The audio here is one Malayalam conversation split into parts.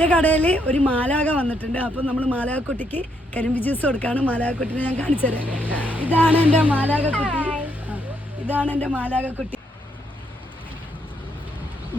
എൻ്റെ കടയിൽ ഒരു മാലാക വന്നിട്ടുണ്ട്. അപ്പം നമ്മൾ മാലാകക്കുട്ടിക്ക് കരിമ്പ് ജ്യൂസ് കൊടുക്കാണ്. മാലാകക്കുട്ടിനെ ഞാൻ കാണിച്ചു തരാം. ഇതാണ് എൻ്റെ മാലാകക്കുട്ടി. ഇതാണ് എൻ്റെ മാലാകക്കുട്ടി.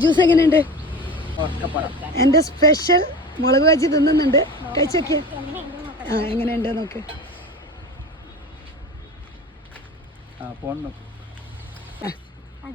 ജ്യൂസ് എങ്ങനെയുണ്ട്? എൻ്റെ സ്പെഷ്യൽ മുളക് ബജി തിന്നുന്നുണ്ട്. കഴിച്ചൊക്കെ എങ്ങനെയുണ്ട് നോക്ക്.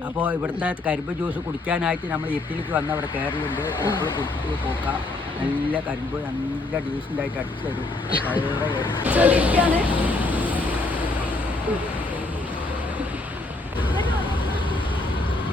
അപ്പോൾ ഇവിടുത്തെ കരിമ്പ് ജ്യൂസ് കുടിക്കാനായിട്ട് നമ്മൾ ഇറ്റലിക്ക് വന്ന് അവിടെ കയറലുണ്ട്. എപ്പോഴും കുടിച്ചിട്ട് പോക്കാം. നല്ല കരിമ്പ് നല്ല ഡീസൻ്റായിട്ട് അടിച്ചു തരും.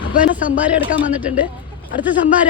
അപ്പോൾ എന്നെ സംഭാരം എടുക്കാൻ വന്നിട്ടുണ്ട്. അടുത്ത സംഭാര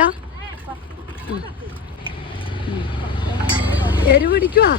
എരിവ് പിടിക്കുവാ.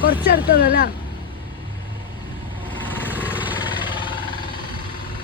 കുറച്ചെടുത്തതല്ല.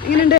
എങ്ങനെയുണ്ട്?